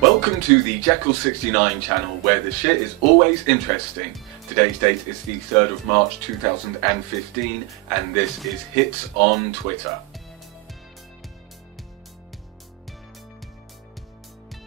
Welcome to the Jeccles 69 channel, where the shit is always interesting. Today's date is the 3rd of March 2015 and this is Hits on Twitter.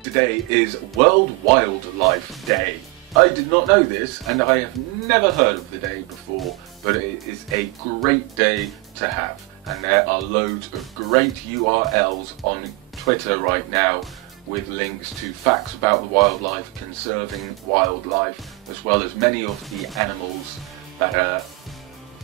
Today is World Wildlife Day. I did not know this and I have never heard of the day before, but it is a great day to have, and there are loads of great URLs on Twitter right now with links to facts about the wildlife, conserving wildlife, as well as many of the animals that are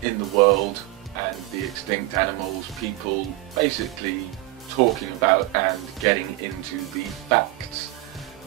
in the world and the extinct animals, people basically talking about and getting into the facts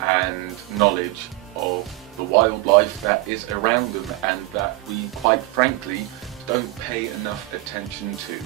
and knowledge of the wildlife that is around them and that we quite frankly don't pay enough attention to.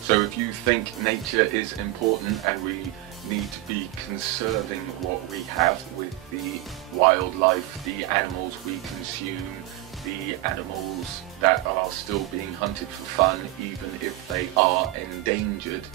So if you think nature is important and we need to be conserving what we have with the wildlife, the animals we consume, the animals that are still being hunted for fun even if they are endangered,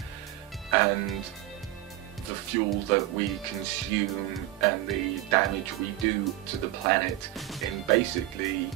and the fuel that we consume and the damage we do to the planet in basically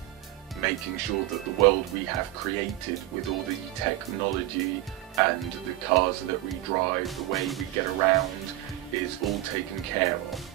making sure that the world we have created with all the technology and the cars that we drive, the way we get around, is all taken care of.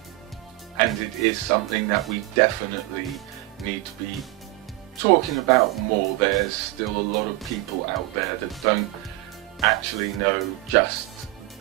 And it is something that we definitely need to be talking about more. There's still a lot of people out there that don't actually know just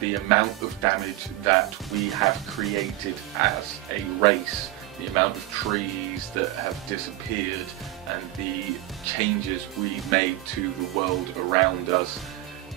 the amount of damage that we have created as a race, the amount of trees that have disappeared and the changes we've made to the world around us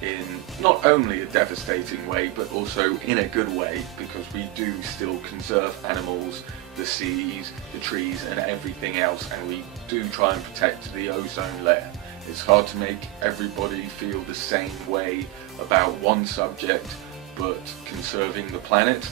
in not only a devastating way but also in a good way, because we do still conserve animals, the seas, the trees and everything else, and we do try and protect the ozone layer. It's hard to make everybody feel the same way about one subject, but conserving the planet,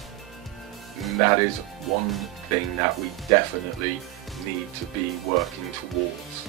that is one thing that we definitely need to be working towards.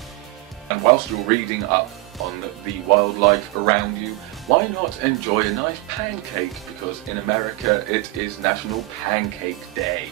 And whilst you're reading up on the wildlife around you, why not enjoy a nice pancake, because in America it is National Pancake Day.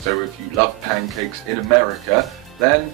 So if you love pancakes in America, then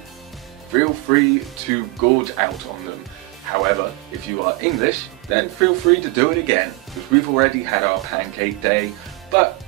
feel free to gorge out on them. However, if you are English, then feel free to do it again, because we've already had our Pancake Day, but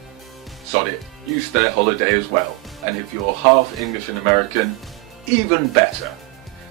sod it, use their holiday as well. And if you're half English and American, even better.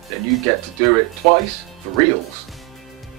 Then you get to do it twice for reals.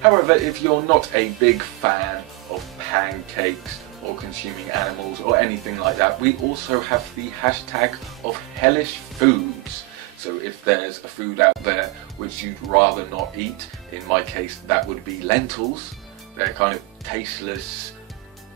However, if you're not a big fan of pancakes or consuming animals or anything like that, we also have the hashtag of hellish foods. So if there's a food out there which you'd rather not eat, in my case that would be lentils. They're kind of tasteless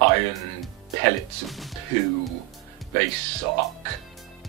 iron pellets of poo. They suck.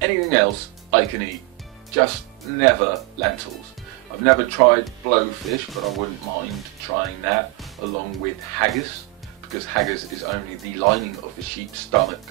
Anything else I can eat, just never lentils. I've never tried blowfish, but I wouldn't mind trying that, along with haggis, because haggis is only the lining of the sheep's stomach.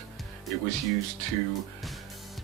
It was used to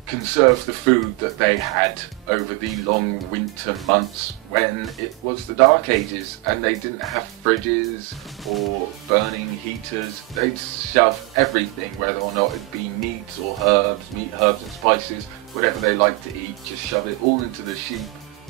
conserve the food that they had over the long winter months when it was the Dark Ages and they didn't have fridges or burning heaters. They'd shove everything, whether or not it be meats or herbs, meat, herbs and spices, whatever they like to eat, just shove it all into the sheep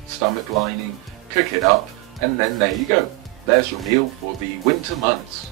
stomach lining, cook it up, and then there you go. There's your meal for the winter months.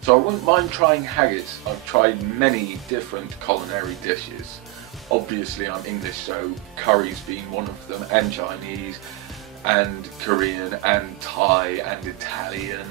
So I wouldn't mind trying haggis. I've tried many different culinary dishes. Obviously I'm English, so curry's been one of them, and Chinese, and Korean, and Thai, and Italian.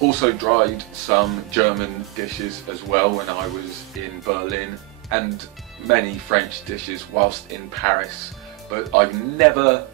Also tried some German dishes as well when I was in Berlin, and many French dishes whilst in Paris. But I've never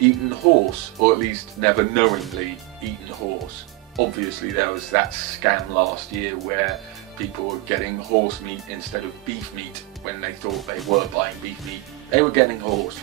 eaten horse, or at least never knowingly eaten horse. Obviously there was that scam last year where people were getting horse meat instead of beef meat when they thought they were buying beef meat. They were getting horse.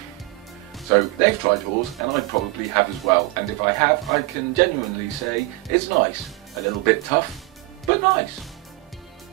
So they've tried horse and I probably have as well. And if I have, I can genuinely say it's nice. A little bit tough, but nice.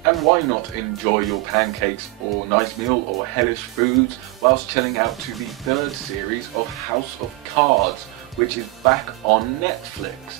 And why not enjoy your pancakes or nice meal or hellish foods whilst chilling out to the 3rd series of House of Cards, which is back on Netflix.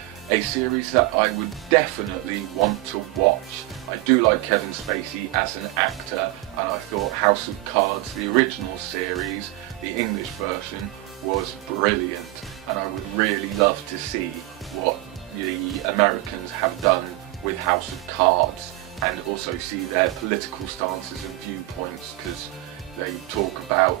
a series that I would definitely want to watch. I do like Kevin Spacey as an actor, and I thought House of Cards, the original series, the English version, was brilliant, and I would really love to see what the Americans have done with House of Cards, and also see their political stances and viewpoints, because they talk about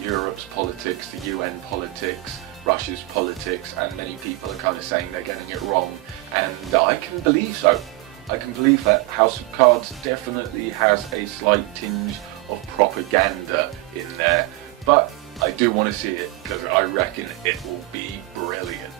Europe's politics, the UN politics, Russia's politics, and many people are kind of saying they're getting it wrong, and I can believe so. I can believe that House of Cards definitely has a slight tinge of propaganda in there, but I do want to see it because I reckon it will be brilliant.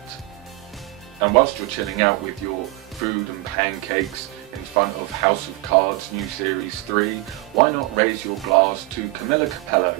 And whilst you're chilling out with your food and pancakes in front of House of Cards new series 3, why not raise your glass to Camilla Cabello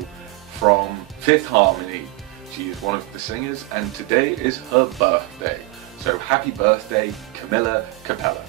from Fifth Harmony? She is one of the singers, and today is her birthday. So happy birthday, Camilla Cabello.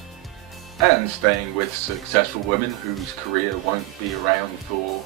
And staying with successful women whose career won't be around for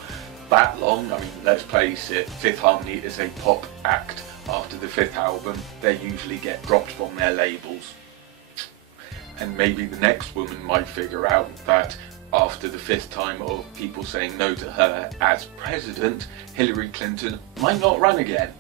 that long. I mean, let's face it, Fifth Harmony is a pop act. After the 5th album, they usually get dropped from their labels. And maybe the next woman might figure out that after the 5th time of people saying no to her as president, Hillary Clinton might not run again.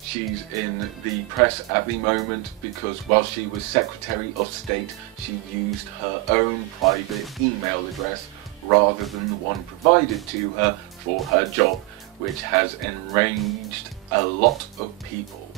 She's in the press at the moment because while she was Secretary of State, she used her own private email address rather than the one provided to her for her job, which has enraged a lot of people.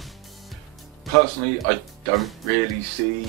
Personally, I don't really see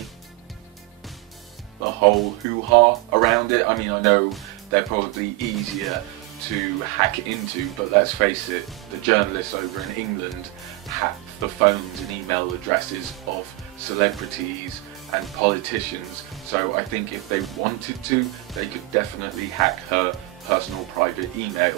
the whole hoo-ha around it. I mean, I know they're probably easier to hack into, but let's face it, the journalists over in England hack the phones and email addresses of celebrities and politicians, so I think if they wanted to, they could definitely hack her personal private email.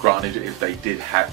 Granted, if they did hack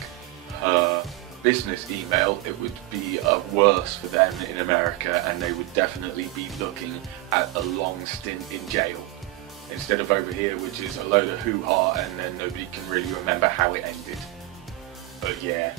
her business email, it would be worse for them in America, and they would definitely be looking at a long stint in jail, instead of over here, which is a load of hoo-ha and then nobody can really remember how it ended. But yeah,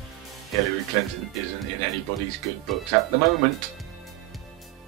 Hillary Clinton isn't in anybody's good books at the moment.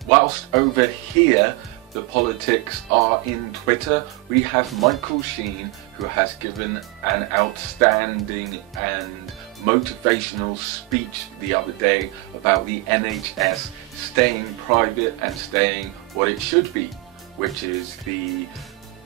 Whilst over here the politics are in Twitter, we have Michael Sheen, who has given an outstanding and motivational speech the other day about the NHS staying private and staying what it should be, which is the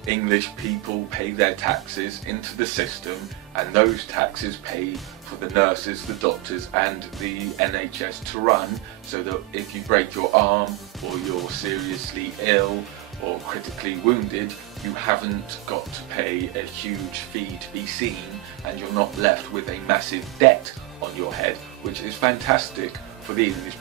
English people pay their taxes into the system, and those taxes pay for the nurses, the doctors and the NHS to run, so that if you break your arm or you're seriously ill or critically wounded, you haven't got to pay a huge fee to be seen, and you're not left with a massive debt on your head, which is fantastic for the English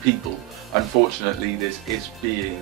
people. Unfortunately, this is being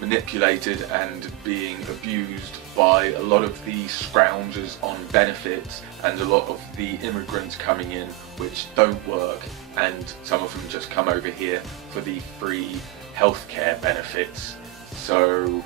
manipulated and being abused by a lot of the scroungers on benefits and a lot of the immigrants coming in which don't work, and some of them just come over here for the free healthcare benefits. So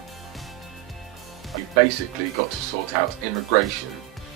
you've basically got to sort out immigration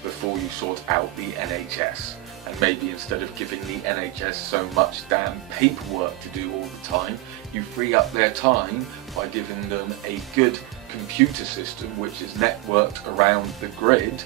before you sort out the NHS. And maybe instead of giving the NHS so much damn paperwork to do all the time, you free up their time by giving them a good computer system which is networked around the grid,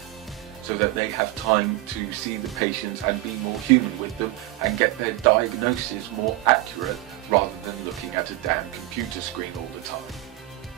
so that they have time to see the patients and be more human with them and get their diagnosis more accurate rather than looking at a damn computer screen all the time.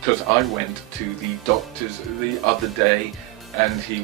Because I went to the doctor's the other day and he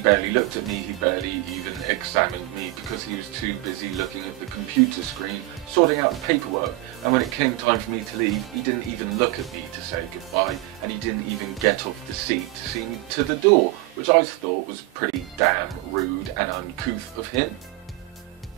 barely looked at me, he barely even examined me because he was too busy looking at the computer screen, sorting out the paperwork. And when it came time for me to leave, he didn't even look at me to say goodbye, and he didn't even get off the seat to see me to the door, which I thought was pretty damn rude and uncouth of him.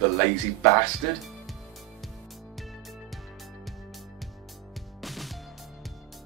The lazy bastard.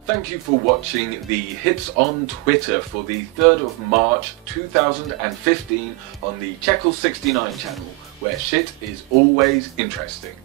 Thank you for watching the Hits on Twitter for the 3rd of March 2015 on the Jeccles 69 channel, where shit is always interesting.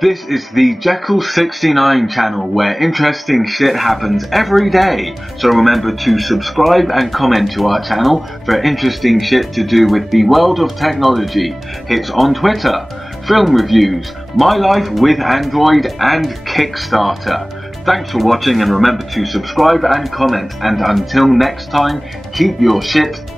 This is the Jeccles 69 channel, where interesting shit happens every day. So remember to subscribe and comment to our channel for interesting shit to do with the world of technology. Hits on Twitter. film reviews, my life with Android, and Kickstarter. Thanks for watching, and remember to subscribe and comment, and until next time, keep your shit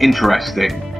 interesting.